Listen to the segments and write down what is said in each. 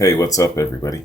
Hey, what's up, everybody?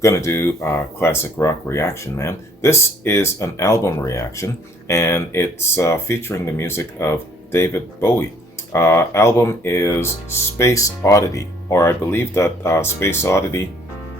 Gonna do a classic rock reaction, man. This is an album reaction, and it's featuring the music of David Bowie. Album is Space Oddity, or I believe that Space Oddity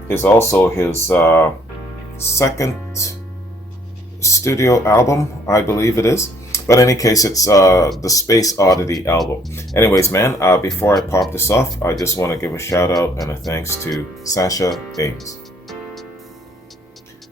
is also his second studio album, I believe it is. But in any case, it's the Space Oddity album. Anyways, man, before I pop this off, I just want to give a shout out and a thanks to Sasha Ames.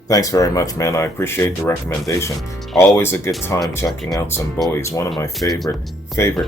Thanks very much, man. I appreciate the recommendation. Always a good time checking out some Bowie. He's one of my favorite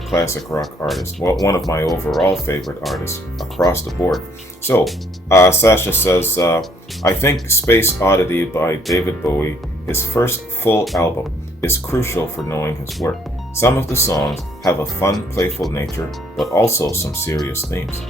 classic rock artists. Well, one of my overall favorite artists across the board. So, Sasha says, I think Space Oddity by David Bowie, his first full album, is crucial for knowing his work. Some of the songs have a fun, playful nature, but also some serious themes.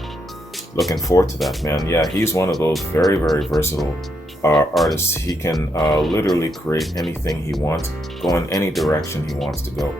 Looking forward to that, man. Yeah, he's one of those very versatile artists. He can literally create anything he wants, go in any direction he wants to go.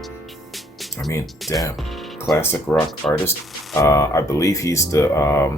I mean, damn, classic rock artist. I believe he's the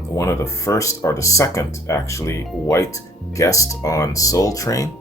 one of the first, or the second actually, white guest on Soul Train.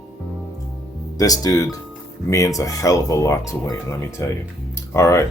This dude means a hell of a lot to Wayne, let me tell you. All right,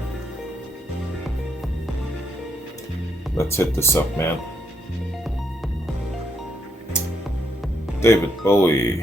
let's hit this up, man. David Bowie,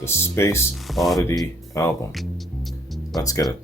the Space Oddity album. Let's get it.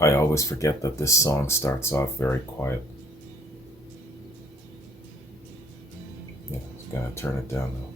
I always forget that this song starts off very quiet. Yeah, just gotta turn it down though.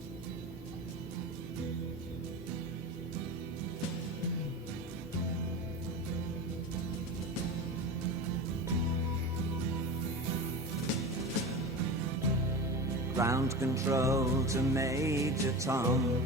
Ground control to Major Tom.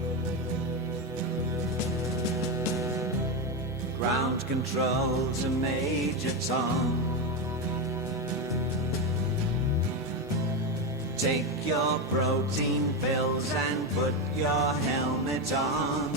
Ground control to Major Tom. Take your protein pills and put your helmet on.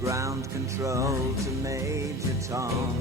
Ground control to Major Tom.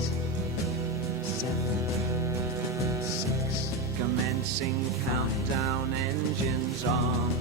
7, 6. Commencing countdown, engines on.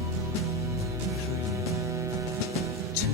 3, 2.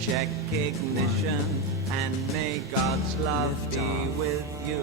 Check ignition and may God's love be with you.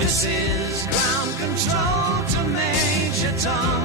This is ground control to Major Tom.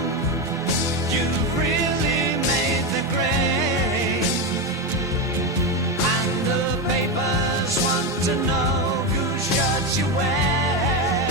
You've really made the grade, and the papers want to know whose shirts you wear.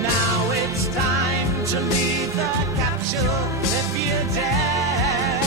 Now it's time to leave the capsule if you dare.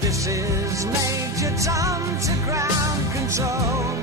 This is Major Tom to ground control.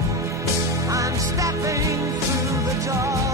I'm stepping through the door.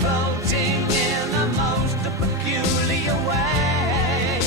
Floating in a most peculiar way,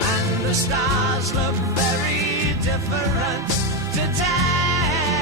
and the stars look very different today.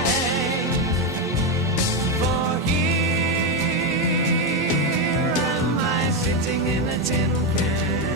For here am I sitting in a tin can,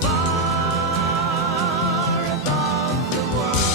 far above the world.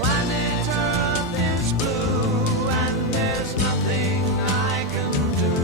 Planet Earth is blue, and there's nothing I can do.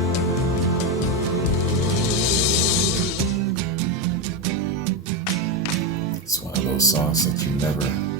It's one of those songs that you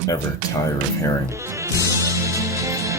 never tire of hearing.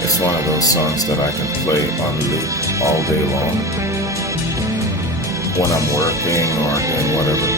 It's one of those songs that I can play on loop all day long when I'm working or doing whatever.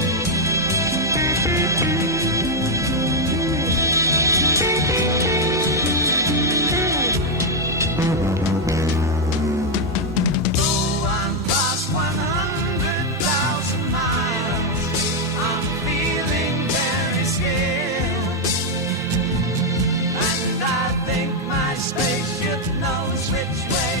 Spaceship knows which way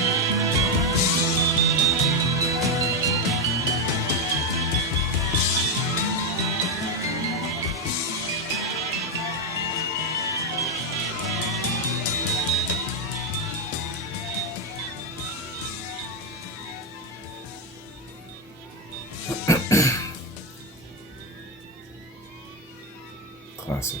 classic.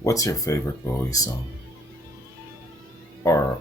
What's your favorite Bowie song? Or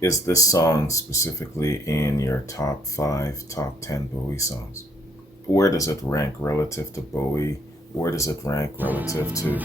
is this song specifically in your top 5, top 10 Bowie songs? Where does it rank relative to Bowie? Where does it rank relative to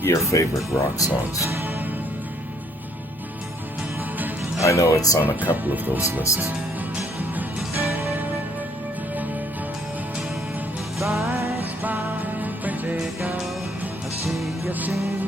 your favorite rock songs? I know it's on a couple of those lists.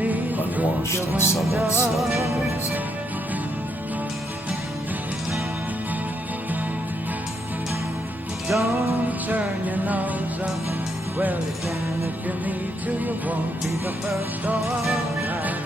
Unwashed and somewhat slightly dazed. Don't turn your nose up. Well, you can if you need to. You won't be the first or last.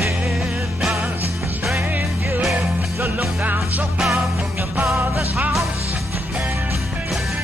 It must strain you to look down so far from your father's house.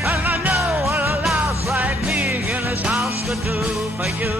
And I know what a louse like me in his house could do for you.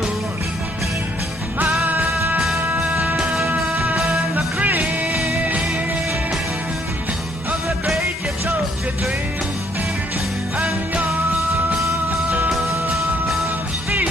I'm the cream of the great utopia dream, and your feet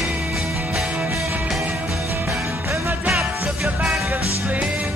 in the depths of your bank and spleen.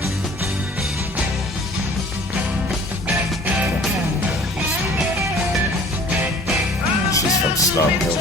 She's from Snob Hill.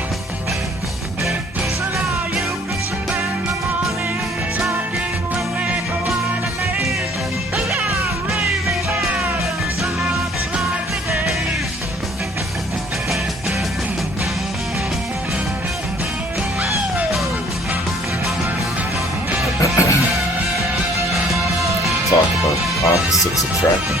Talk about opposites attracting.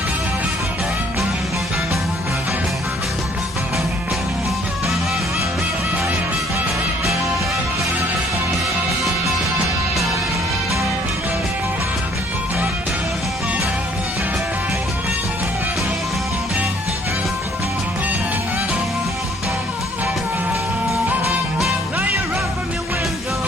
Now you run from your window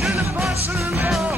to the porcelain bowl,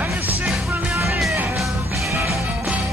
and you sick from your ears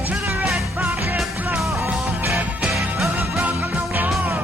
to the red parquet floor of the block on the wall.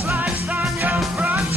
Slides down your front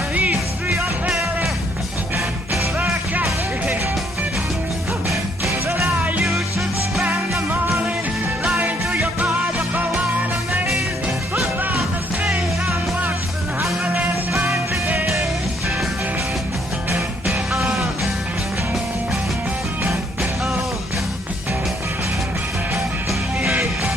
and eats through your belly. Very catchy. So now you should spend the morning lying to your father for wide amaze. Who's got the things unwashed and humorless like today?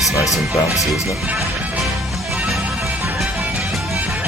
It's nice and bouncy, isn't it?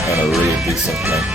And a really decent length.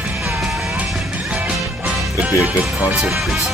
It'd be a good concert piece.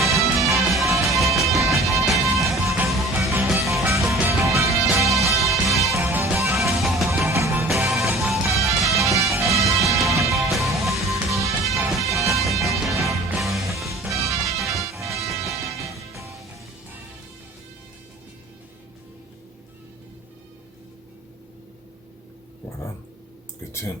good tune.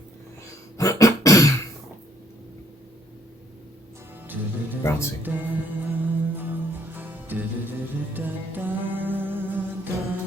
Bouncy.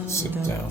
Sit down.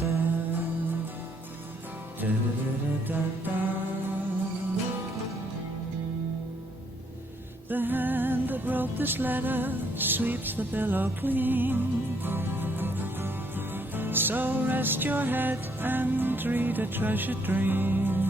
The hand that wrote this letter sweeps the pillow clean. So rest your head and read a treasured dream.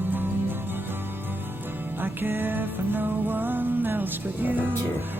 I care for no one else but you.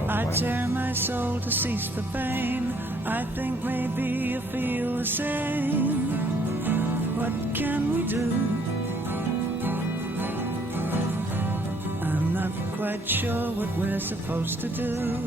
I tear my soul to cease the pain. I think maybe you feel the same. What can we do? I'm not quite sure what we're supposed to do.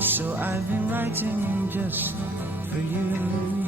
So I've been writing just for you.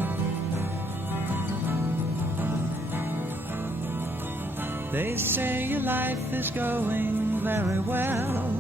They say your life is going very well.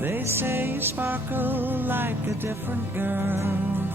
They say you sparkle like a different girl.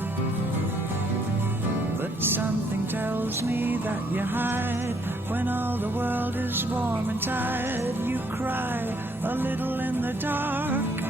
But something tells me that you hide. When all the world is warm and tired, you cry a little in the dark.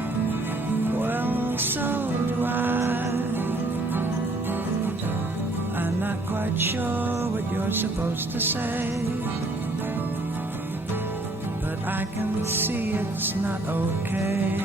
Well, so do I. I'm not quite sure what you're supposed to say, but I can see it's not okay.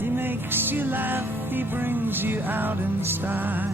He makes you laugh, he brings you out in style.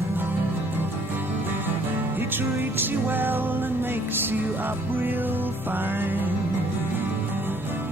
He treats you well and makes you up real fine.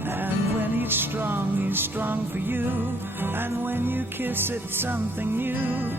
And when he's strong for you. And when you kiss, it's something new.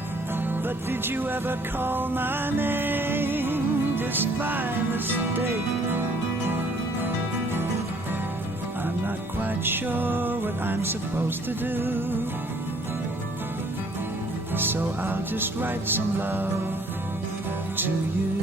But did you ever call my name just by mistake? I'm not quite sure what I'm supposed to do. So I'll just write some love to you.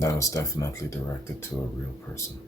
That was definitely directed to a real person.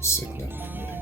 Cygnet committee.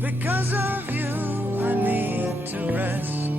Because of you, I need to rest.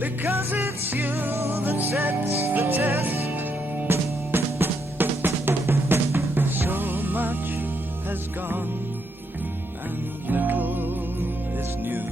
Because it's you that sets the test. So much has gone and little is new.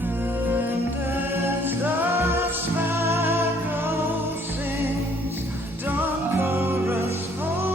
And as the sparrow sings, don't chorus home,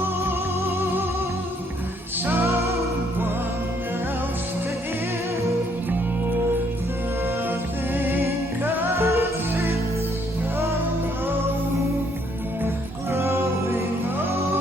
someone else to hear. The thinker sits alone, growing older.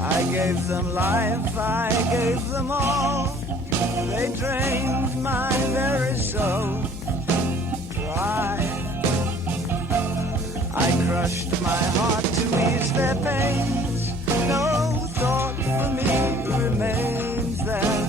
I gave them life, I gave them all. They drained my very soul dry. I crushed my heart to ease their pains. No thought for me remains there.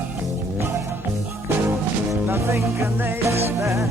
Nothing can they spare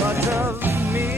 but of me,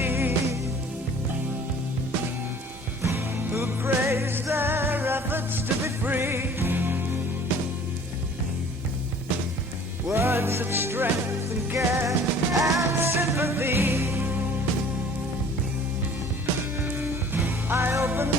who praise their efforts to be free. Words of strength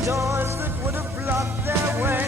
doors that would have blocked their way.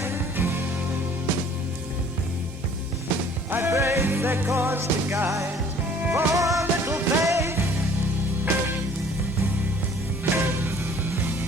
I brave their cause to guide for a little pay.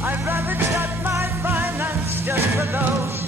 I'd rather shut my finance just for those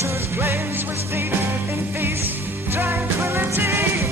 whose claims were steeped in peace, tranquility.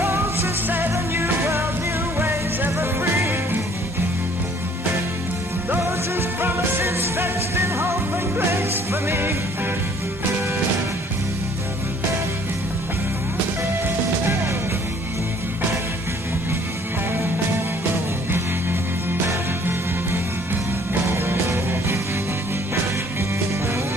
Those who said a new world, new ways, ever free. Those whose promises stretched in hope and grace for me.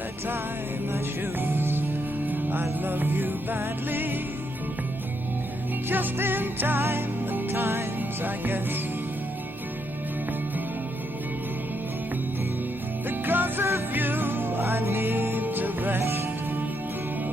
I tie my shoes. I love you badly, just in time at times, I guess. Because of you, I need to rest.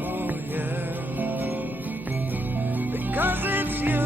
Oh yeah. Because it's you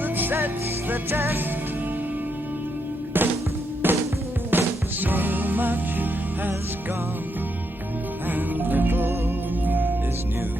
that sets the test. So much has gone, and little is new.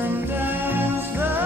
And as the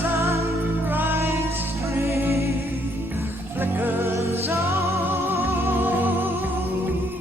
sunrise stream flickers on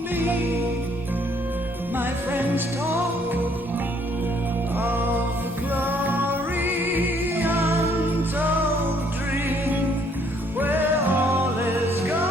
me, my friends talk of the glory untold dream where all is gone.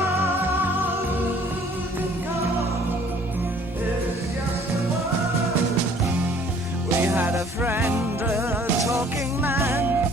Had a friend, a talking man,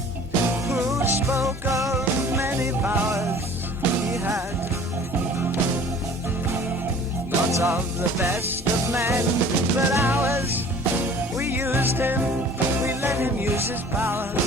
who spoke of many powers he had. Not of the best of men, but ours. We used him, we let him use his powers.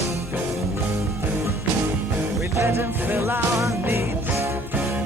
We let him fill our needs.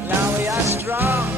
Now we are strong,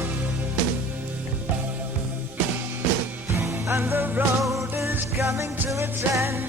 and the road is coming to its end.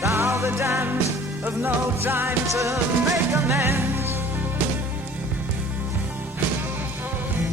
Now the damned have no time to make amends.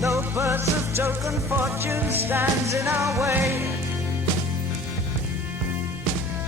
No purse of token fortune stands in our way.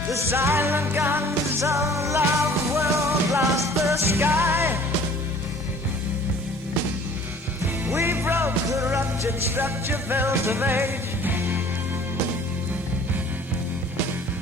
The silent guns of love will blast the sky. We broke the ruptured structure built of age.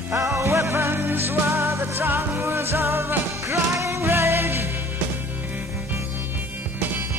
Our weapons were the tongues of crying rage.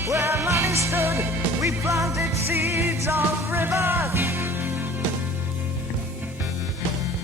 Where money stood, we planted seeds of rebirth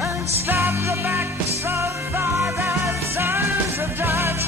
and stabbed the backs of fathers, sons of dirt.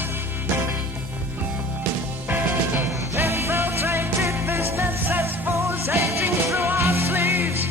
Infiltrated business cesspools hating through our sleeves.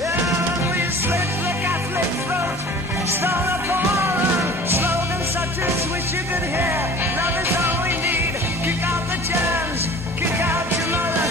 Yeah, we slit the Catholic throat, stole a forum, slogans such as wish you could hear. Love is all we need. Kick out the germs, kick out your mother,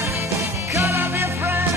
cut up your friend,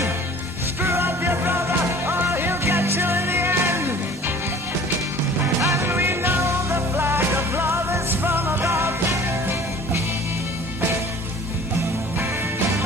screw up your brother, or he'll get you in the end. And we know the flag of love is from above.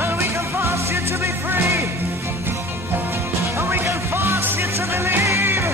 And we can force you to be free. And we can force you to believe.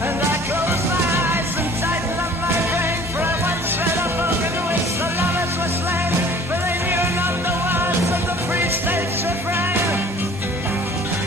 And I close my eyes and tighten up my brain, for I once read a book in which the lovers were slain, but they knew not the words of the free state's refrain.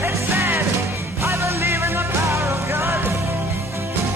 It said, I believe in the power of good.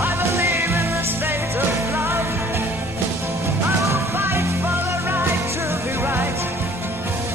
I believe in the state of love. I will fight for the right to be right.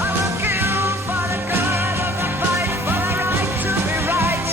I will kill for the good of the fight for the right to be right.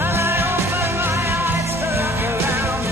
And I open my eyes to look around,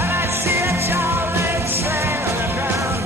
and I see a child laid slain on the ground.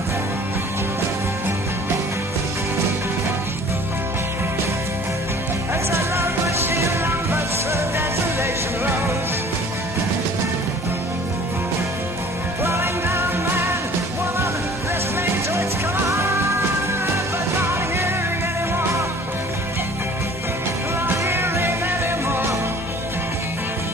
As a love machine lumbers, the desolation rose.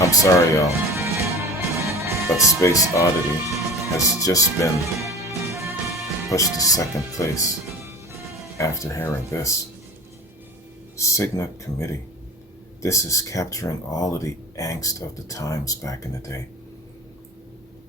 I'm sorry, y'all, but Space Oddity has just been pushed to second place after hearing this. Cygnet Committee. This is capturing all of the angst of the times back in the day.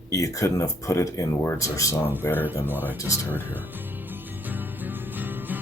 You couldn't have put it in words or song better than what I just heard here.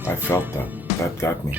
I felt that. That got me.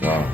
Wow.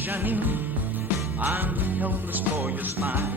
Janine, I'm helpless for your smile.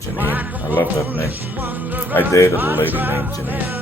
Janine, I love that name. I dated a lady named Janine.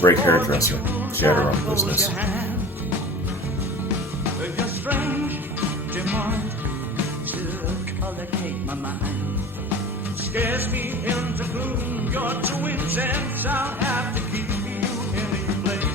Great hairdresser. She had her own business. With your strange demise to collocate my mind, scares me into gloom. You're too intense. I'll have to keep you in your place.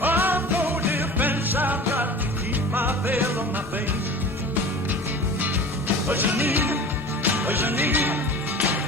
I've no defense. I've got to keep my veil on my face. Janine,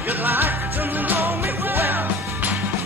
you'd like to know me well,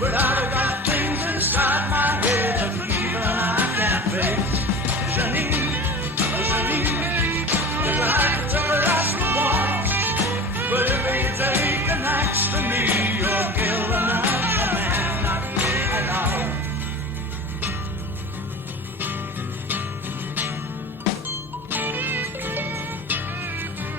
but I've got things inside my head that even I can't face. Janine, you'd like to rush the walls, but if you take an axe to me, you're killing another man, not me at all.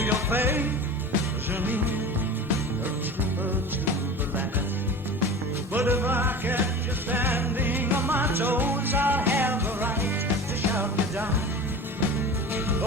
Your faith, Janine, a trooper to the last. But if I catch you standing on my toes, I'll have the right to shout you down.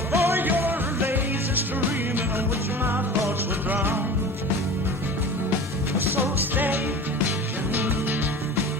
For your lazy stream in which my thoughts were drowned. So stay, Janine,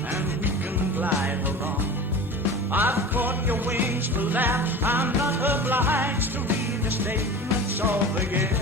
and we can glide along. I've caught your wings to laugh. I'm not obliged to read the statements of the year.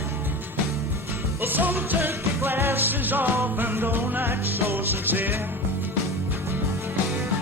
So take your glasses off and don't act so sincere.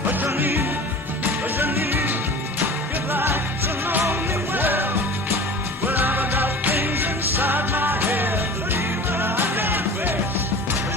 Janine, you'd like to know me well, but I've got things inside my head that even I can't face.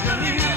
Janine,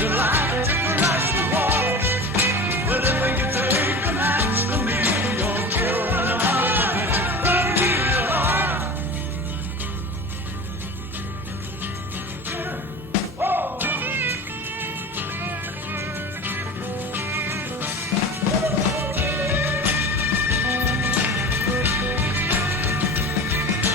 you'd like to crush the walls, but if you take an axe to me, you'll kill another man.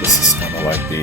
This is kind of like the,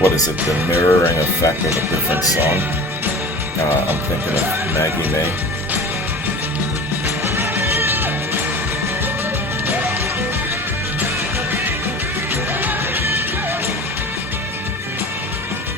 what is it, the mirroring effect of a different song. I'm thinking of Maggie May.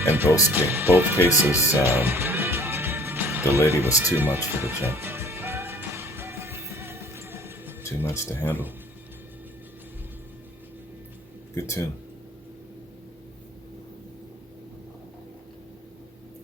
In both cases, the lady was too much for the gent. Too much to handle. Good tune.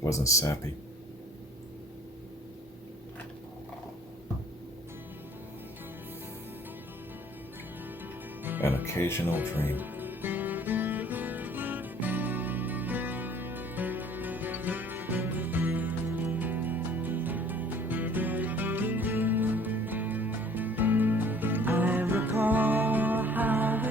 Wasn't sappy. An occasional dream.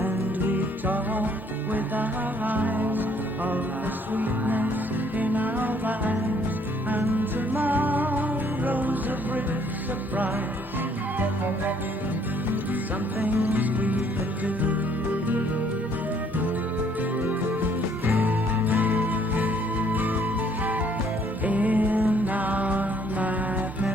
And we talk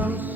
close,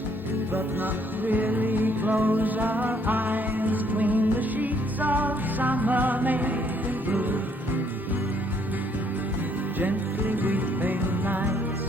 but not really close our eyes. Clean the sheets of summer making blue. Gently weeping nights.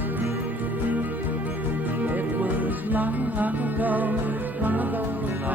It was long, long ago,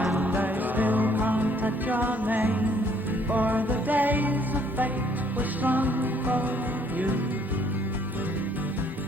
and I still can't touch your name. For the days of fate were strong for you.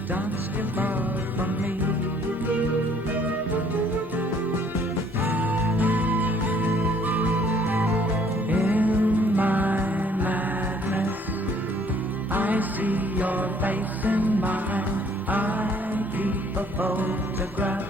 Dance your ball from me. In my madness, I see your face in mine. I keep a photograph.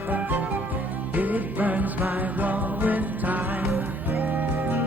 It burns my wall with time.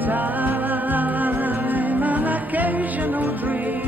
Time, an occasional dream.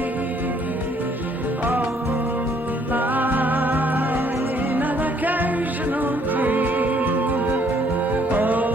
Oh, mine, an occasional dream. Oh,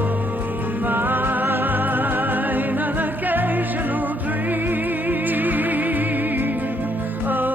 mine, an occasional dream. Oh,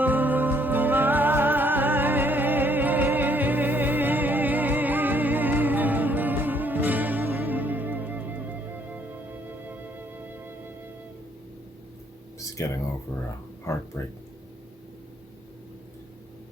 Just getting over a heartbreak.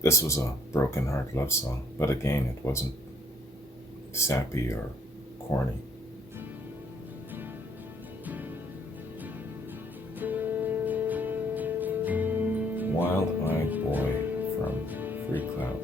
This was a broken heart love song, but again, it wasn't sappy or corny. Wild-Eyed Boy from Freecloud.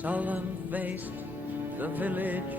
Solemn-faced, the village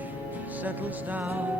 settles down,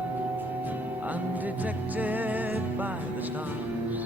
undetected by the stars.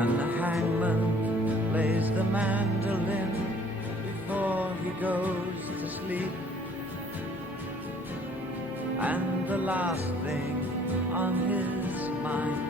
And the hangman plays the mandolin before he goes to sleep. And the last thing on his mind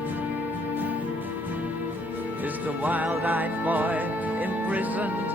is the wild-eyed boy imprisoned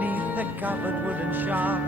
neath the covered wooden shop.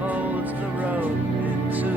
Folds the rope into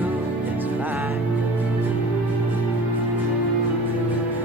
its bag,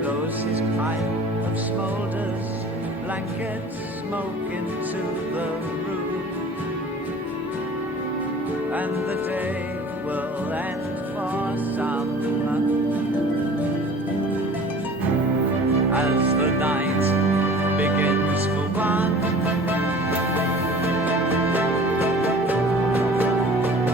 blows his pipe of smolders, blankets smoke into the room, and the day will end for some as the night begins for one.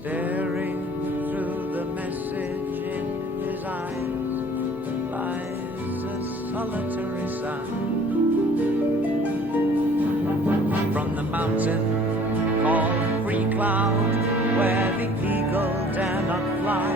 Staring through the message in his eyes lies a solitary sun. From the mountain called Freecloud, where the eagle dare not fly,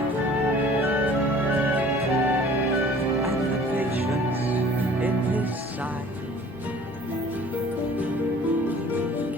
in his sight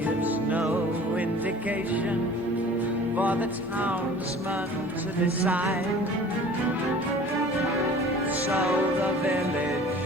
gives no indication for the townsman to decide. So the village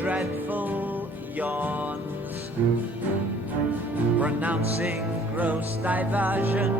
dreadful yawns, pronouncing gross diversion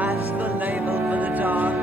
as the label for the dog.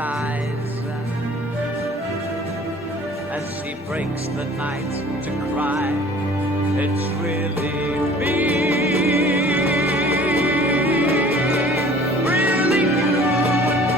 Eyes as he breaks the night to cry, it's really me, really you,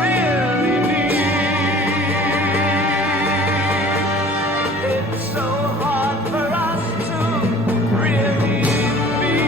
really me. It's so hard for us to really be.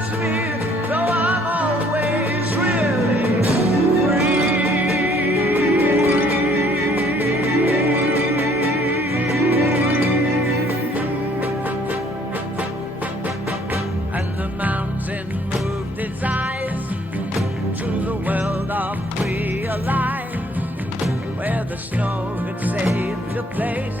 Where the snow had saved a place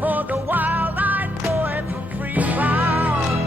for the wild-eyed boy from Freecloud.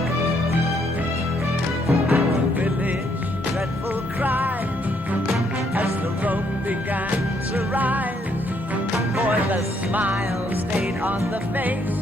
the smile stayed on the face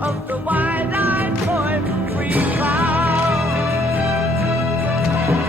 of the wide-eyed boy from freecloud.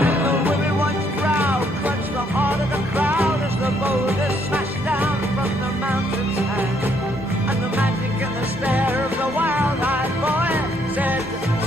And the women once proud clutched the heart of the crowd as the boulders smashed down from the mountain's hand. And the magic and the stare of the wild-eyed boy said,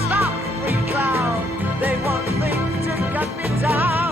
"Stop, freecloud, they won't think to cut me down."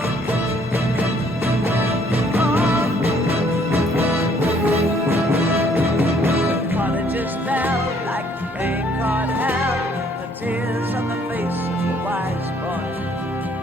Fell like rain caught hell, the tears on the face of the wise boy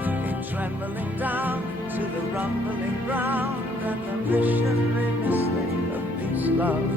came trembling down to the rumbling ground, and the missionary mystic of peace love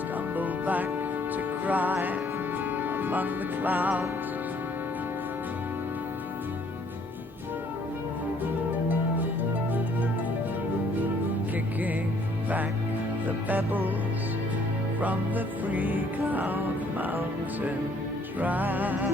stumbled back to cry among the clouds. Kicking back the pebbles from the freecloud mountain drive.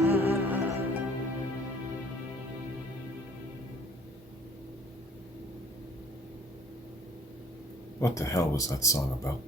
What the hell was that song about?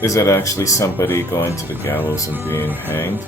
Is it actually somebody going to the gallows and being hanged?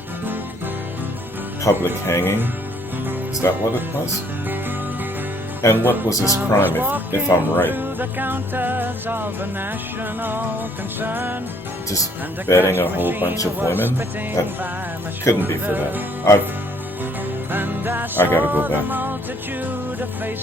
Public hanging? Is that what it was? And what was his crime, if I'm right? Just betting a whole bunch of women? That couldn't be for that. I gotta go back.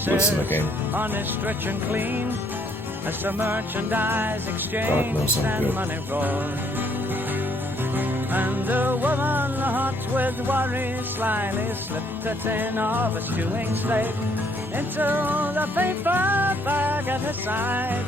Listen again. God knows I'm good. And a woman hot with worry slyly slipped a tin of a stewing steak into the paper bag at her side.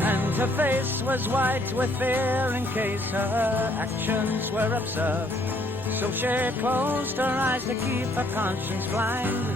And her face was white with fear in case her actions were observed. So she closed her eyes to keep her conscience blind,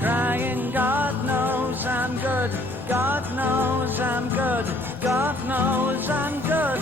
crying, "God knows I'm good, God knows I'm good, God knows I'm good.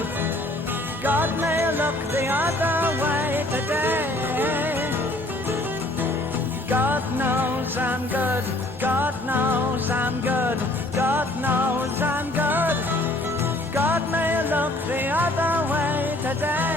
God may look the other way today. God knows I'm good, God knows I'm good, God knows I'm good. God may look the other way today."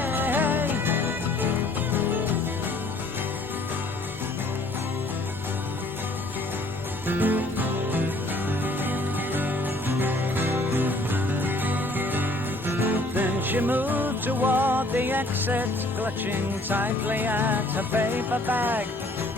Then she moved toward the exit, clutching tightly at her paper bag.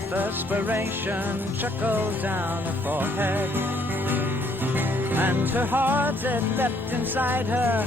Perspiration trickled down her forehead, and her heart had leapt inside her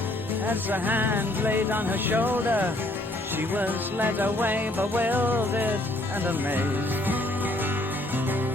as a hand laid on her shoulder. She was led away, bewildered and amazed.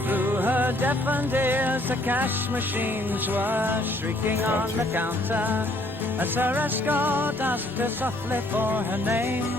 Through her deafened ears, the cash machines were shrieking on the counter as her escort asked her softly for her name.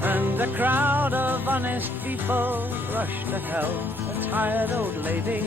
And a crowd of honest people rushed to help a tired old lady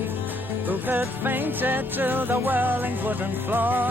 who had fainted to the whirling wooden floor,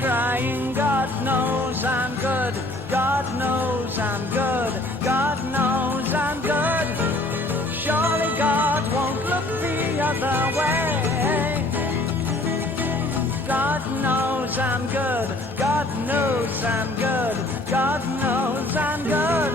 crying, "God knows I'm good, God knows I'm good, God knows I'm good. Surely God won't look the other way. God knows I'm good, God knows I'm good, God knows I'm good.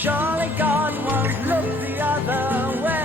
Surely God won't look the other way."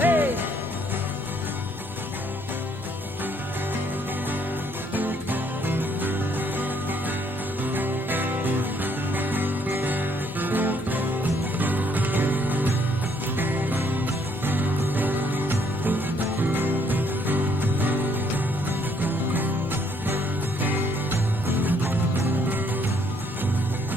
Hey!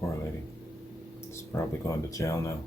Poor lady. She's probably going to jail now.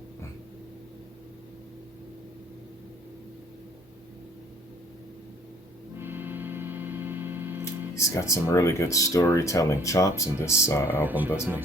He's got some really good storytelling chops in this album, doesn't he?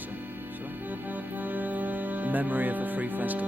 The memory of a free festival.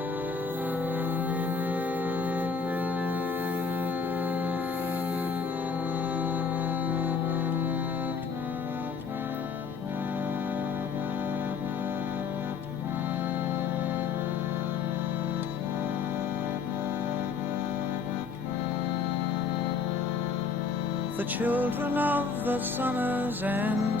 The children of the summer's end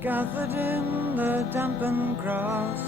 gathered in the dampened grass.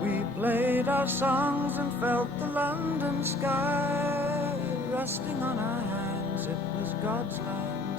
We played our songs and felt the London sky resting on our hands. It was God's land.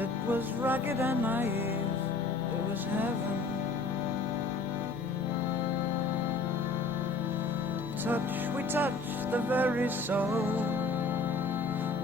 It was ragged and naive. It was heaven. We touched the very soul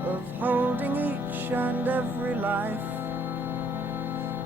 of holding each and every life.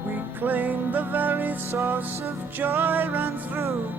We claimed the very source of joy ran through.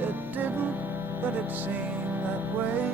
It didn't, but it seemed that way.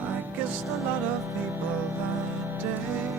I kissed a lot of people that day.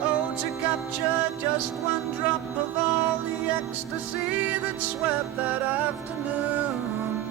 Oh, to capture just one drop of all the ecstasy that swept that afternoon,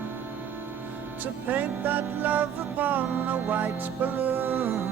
to paint that love upon a white balloon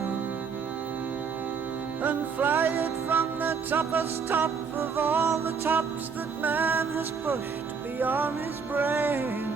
and fly it from the toppest top of all the tops that man has pushed beyond his brain.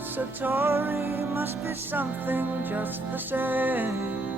Satori must be something just the same.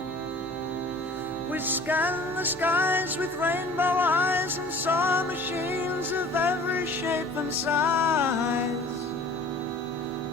We scanned the skies with rainbow eyes and saw machines of every shape and size.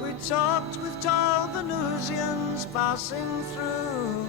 We talked with tall Venusians passing through,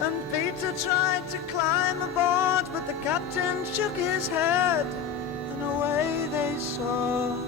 and Peter tried to climb aboard, but the captain shook his head, and away they soared,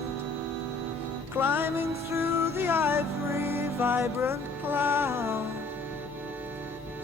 climbing through the ivory vibrant cloud.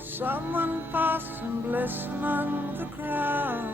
Someone passed some bliss among the crowd,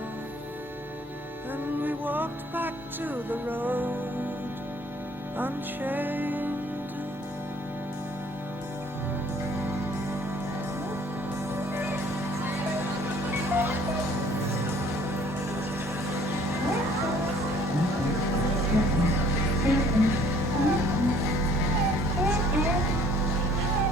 and we walked back to the road, unchained.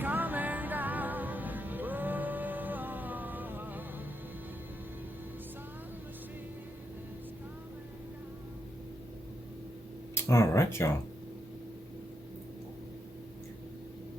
coming down. Sun machine is coming down. All right, y'all.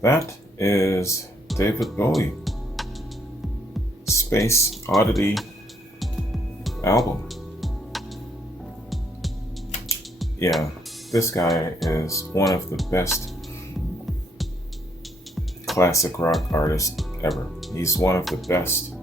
That is David Bowie, Space Oddity album. Yeah, this guy is one of the best classic rock artists ever. He's one of the best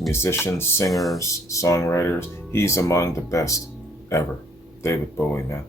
musicians, singers, songwriters. He's among the best ever. David Bowie, man.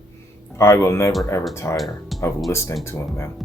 I will never ever tire of listening to him, man.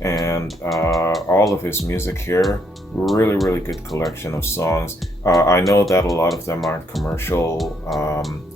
And all of his music here, really, really good collection of songs. I know that a lot of them aren't commercial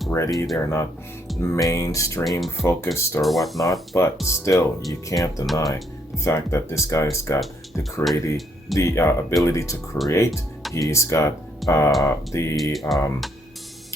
ready. They're not mainstream focused or whatnot, but still, you can't deny the fact that this guy's got the ability to create. He's got the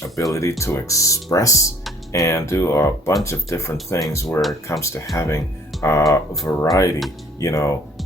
ability to express and do a bunch of different things where it comes to having variety,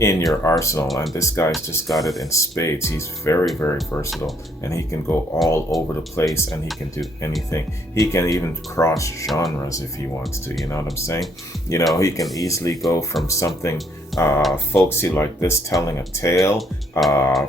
in your arsenal. And this guy's just got it in spades. He's very, very versatile, and he can go all over the place, and he can do anything. He can even cross genres if he wants to, you know what I'm saying? He can easily go from something folksy like this, telling a tale,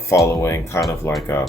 following kind of like a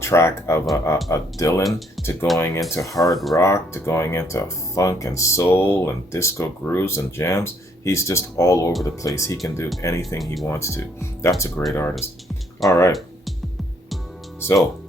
track of a Dylan, to going into hard rock, to going into funk and soul and disco grooves and jams. He's just all over the place. He can do anything he wants to. That's a great artist. All right. So,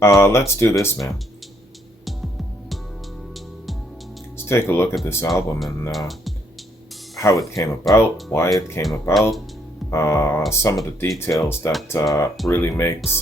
let's do this, man. Let's take a look at this album and how it came about, why it came about, some of the details that really makes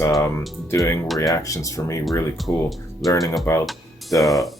doing reactions for me really cool. Learning about the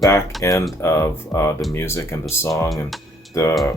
back end of the music and the song, and the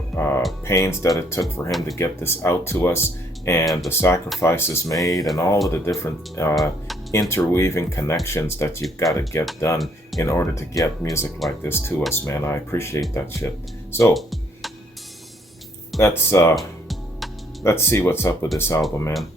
pains that it took for him to get this out to us, and the sacrifices made, and all of the different interweaving connections that you've got to get done in order to get music like this to us, man. I appreciate that shit. So let's see what's up with this album, man.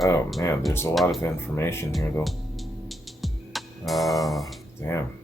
Oh man, there's a lot of information here though. Damn.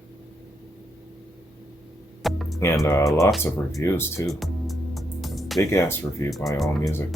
And lots of reviews too. A big ass review by All Music.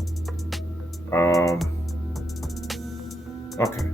Okay,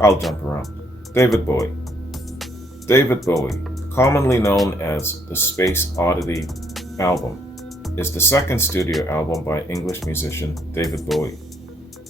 I'll jump around. David Bowie. David Bowie, commonly known as the Space Oddity album, is the second studio album by English musician David Bowie.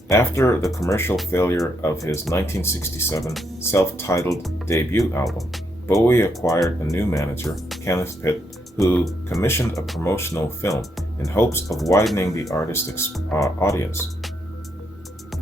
After the commercial failure of his 1967 self-titled debut album, Bowie acquired a new manager, Kenneth Pitt, who commissioned a promotional film in hopes of widening the artist's audience.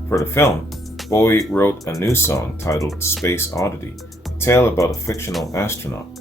For the film, Bowie wrote a new song titled Space Oddity, a tale about a fictional astronaut.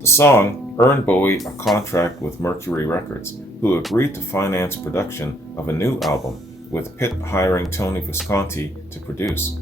The song earned Bowie a contract with Mercury Records, who agreed to finance production of a new album, with Pitt hiring Tony Visconti to produce.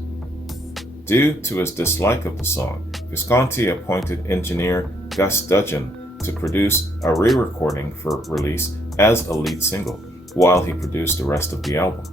Due to his dislike of the song, Visconti appointed engineer Gus Dudgeon to produce a re-recording for release as a lead single, while he produced the rest of the album.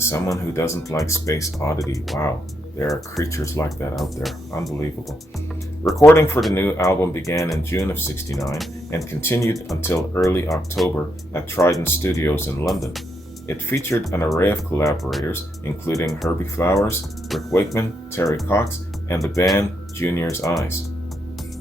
Someone who doesn't like Space Oddity, wow, there are creatures like that out there, unbelievable. Recording for the new album began in June of '69 and continued until early October at Trident Studios in London. It featured an array of collaborators, including Herbie Flowers, Rick Wakeman, Terry Cox, and the band Junior's Eyes.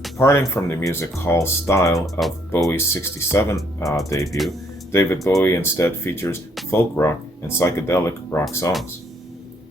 Departing from the music hall style of Bowie's '67 debut, David Bowie instead features folk rock and psychedelic rock songs.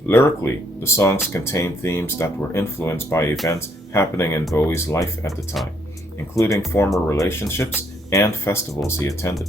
Lyrically, the songs contain themes that were influenced by events happening in Bowie's life at the time, including former relationships and festivals he attended.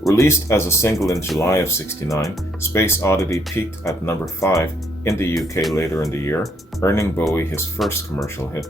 Released as a single in July of '69, Space Oddity peaked at number 5 in the UK later in the year, earning Bowie his first commercial hit.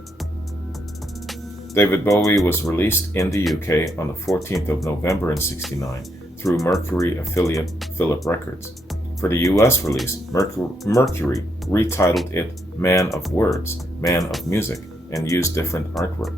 David Bowie was released in the UK on the 14th of November in '69 through Mercury affiliate Philip Records. For the US release, Mercury retitled it Man of Words, Man of Music, and used different artwork.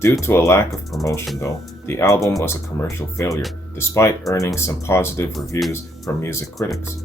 Due to a lack of promotion, though, the album was a commercial failure, despite earning some positive reviews from music critics.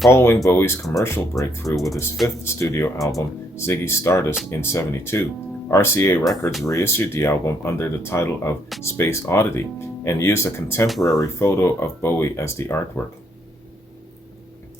Following Bowie's commercial breakthrough with his fifth studio album, Ziggy Stardust, in '72, RCA Records reissued the album under the title of Space Oddity and used a contemporary photo of Bowie as the artwork.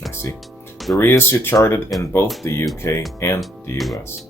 I see. The reissue charted in both the UK and the US.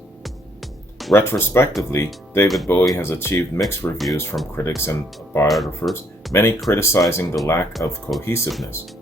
Retrospectively, David Bowie has achieved mixed reviews from critics and biographers, many criticizing the lack of cohesiveness.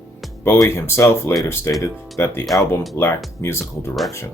Bowie himself later stated that the album lacked musical direction.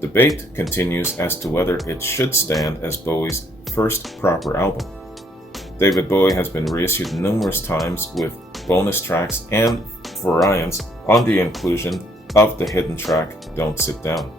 Debate continues as to whether it should stand as Bowie's first proper album. David Bowie has been reissued numerous times with bonus tracks and variants on the inclusion of the hidden track Don't Sit Down.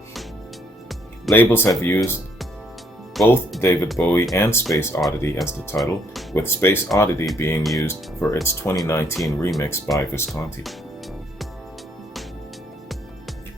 Labels have used both David Bowie and Space Oddity as the title, with Space Oddity being used for its 2019 remix by Visconti.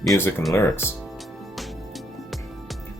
Music and lyrics.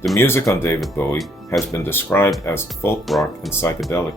The music on David Bowie has been described as folk rock and psychedelic,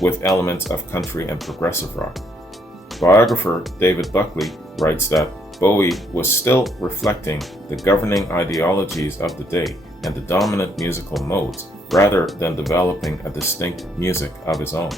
with elements of country and progressive rock. Biographer David Buckley writes that Bowie was still reflecting the governing ideologies of the day and the dominant musical modes, rather than developing a distinct music of his own.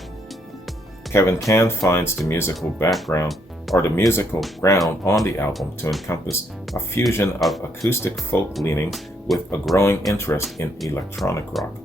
Kevin Can finds the musical background or the musical ground on the album to encompass a fusion of acoustic folk leanings with a growing interest in electronic rock.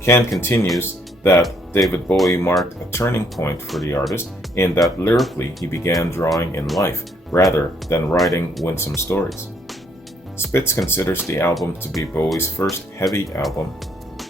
Can continues that David Bowie marked a turning point for the artist in that lyrically he began drawing in life rather than writing winsome stories. Spitz considers the album to be Bowie's first heavy album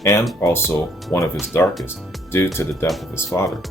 and also one of his darkest due to the death of his father.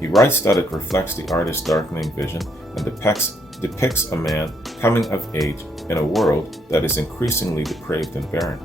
He writes that it reflects the artist's darkening vision and depicts a man coming of age in a world that is increasingly depraved and barren.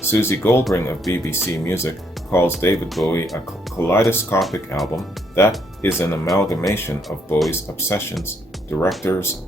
Susie Goldring of BBC Music calls David Bowie a kaleidoscopic album that is an amalgamation of Bowie's obsessions, directors,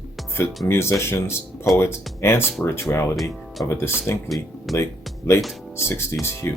musicians, poets, and spirituality of a distinctly late 60s hue.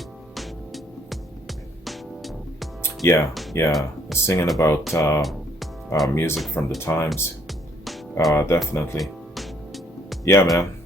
Yeah, singing about music from the times, definitely. Yeah, man.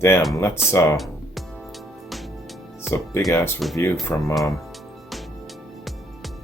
Damn, it's a big ass review from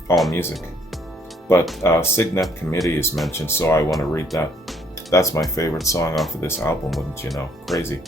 All Music. But Cygnet Committee is mentioned, so I want to read that. That's my favorite song off of this album, wouldn't you know? Crazy.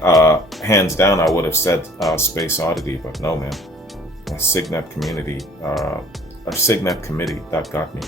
Hands down, I would have said Space Oddity, but no, man. Cygnet Committee, that got me.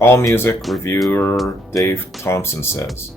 All Music reviewer Dave Thompson says,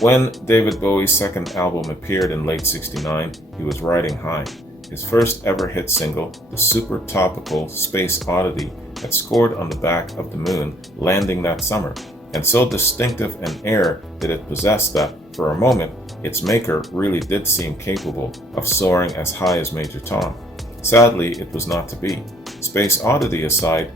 when David Bowie's second album appeared in late '69, he was riding high. His first ever hit single, the super topical Space Oddity, had scored on the back of the moon, landing that summer, and so distinctive an air did it possess that, for a moment, its maker really did seem capable of soaring as high as Major Tom. Sadly, it was not to be. Space Oddity aside,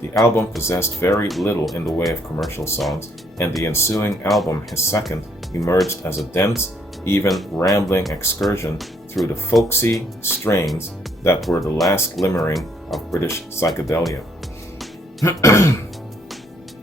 the album possessed very little in the way of commercial songs, and the ensuing album, his second, emerged as a dense, even rambling excursion through the folksy strains that were the last glimmering of British psychedelia.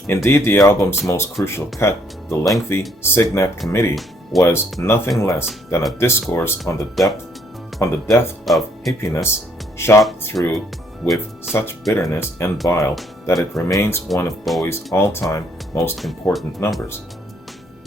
Indeed, the album's most crucial cut, the lengthy Cygnet Committee, was nothing less than a discourse on the death of hippiness, shot through with such bitterness and bile that it remains one of Bowie's all-time most important numbers,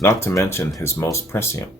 not to mention his most prescient.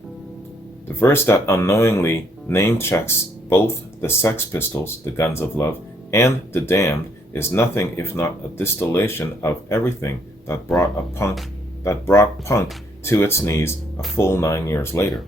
The verse that unknowingly name-checks both the Sex Pistols, the Guns of Love, and the Damned is nothing if not a distillation of everything that brought punk to its knees a full 9 years later.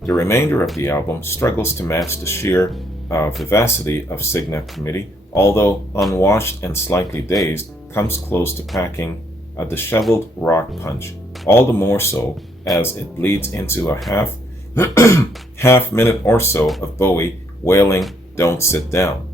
The remainder of the album struggles to match the sheer vivacity of Cygnet Committee, although Unwashed and Slightly Dazed comes close to packing a disheveled rock punch, all the more so as it bleeds into a half minute or so of Bowie wailing "Don't Sit Down,"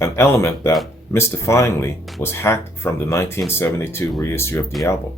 an element that, mystifyingly, was hacked from the 1972 reissue of the album.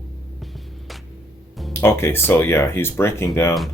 Okay, so yeah, he's breaking down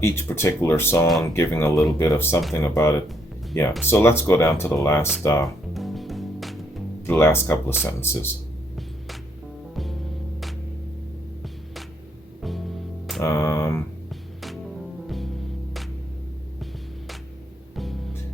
each particular song, giving a little bit of something about it. Yeah, so let's go down to the last couple of sentences.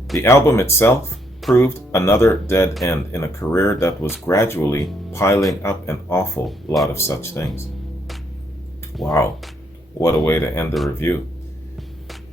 The album itself proved another dead end in a career that was gradually piling up an awful lot of such things. Wow, what a way to end the review.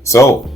So,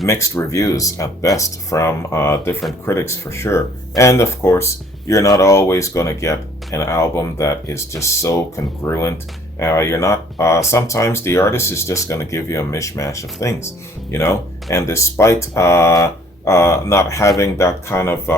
mixed reviews at best from different critics for sure. And of course, you're not always going to get an album that is just so congruent. You're not, sometimes the artist is just going to give you a mishmash of things, you know, and despite not having that kind of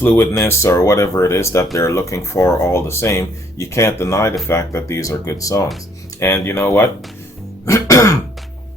fluidness or whatever it is that they're looking for all the same, you can't deny the fact that these are good songs. And you know what?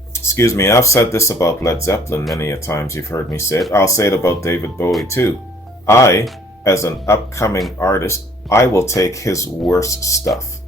Excuse me, I've said this about Led Zeppelin many a times, you've heard me say it. I'll say it about David Bowie too. I, as an upcoming artist, I will take his worst stuff,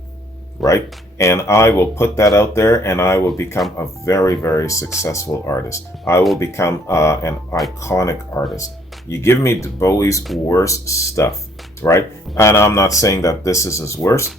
right? And I will put that out there and I will become a very, very successful artist. I will become an iconic artist. You give me Bowie's worst stuff, right? And I'm not saying that this is his worst.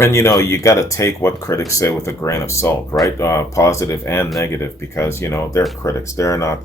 And you know, you got to take what critics say with a grain of salt, right? Positive and negative, because you know they're critics. They're not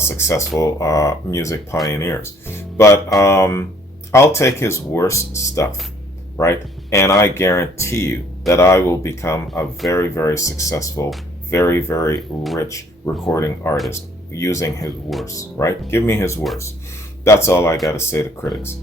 successful music pioneers. But I'll take his worst stuff, right? And I guarantee you that I will become a very, very successful, very, very rich recording artist using his worst, right? Give me his worst. That's all I got to say to critics.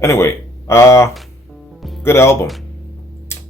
Anyway, good album.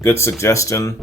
Good suggestion.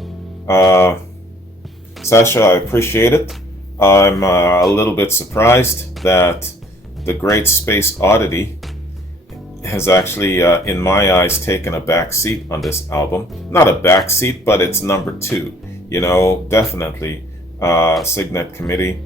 Sasha, I appreciate it. I'm a little bit surprised that the great Space Oddity has actually, in my eyes, taken a back seat on this album. Not a back seat, but it's number 2. You know, definitely, Cygnet Committee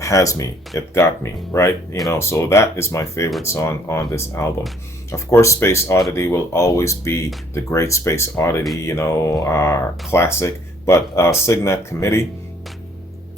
has me. It got me, right? You know, so that is my favorite song on this album. Of course, Space Oddity will always be the great Space Oddity, you know, classic. But Cygnet Committee,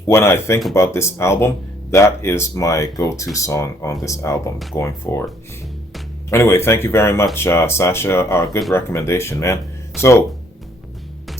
when I think about this album, that is my go-to song on this album going forward. Anyway, thank you very much, Sasha. Good recommendation, man. So,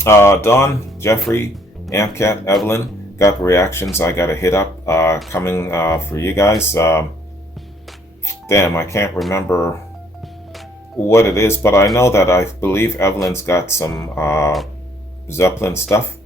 Don, Jeffrey, Amcat, Evelyn, got reactions I got to hit up coming for you guys. Damn, I can't remember what it is, but I know that I believe Evelyn's got some Zeppelin stuff.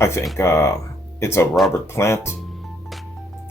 I think it's a Robert Plant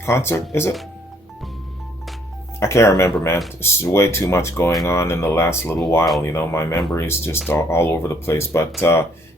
concert, is it? I can't remember, man. There's way too much going on in the last little while. You know, my memory's just all over the place. But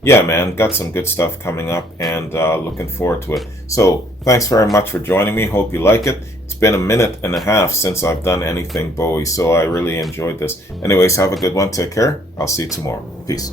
yeah, man, got some good stuff coming up and looking forward to it. So thanks very much for joining me. Hope you like it. It's been a minute and a half since I've done anything Bowie, so I really enjoyed this. Anyways, have a good one. Take care. I'll see you tomorrow. Peace.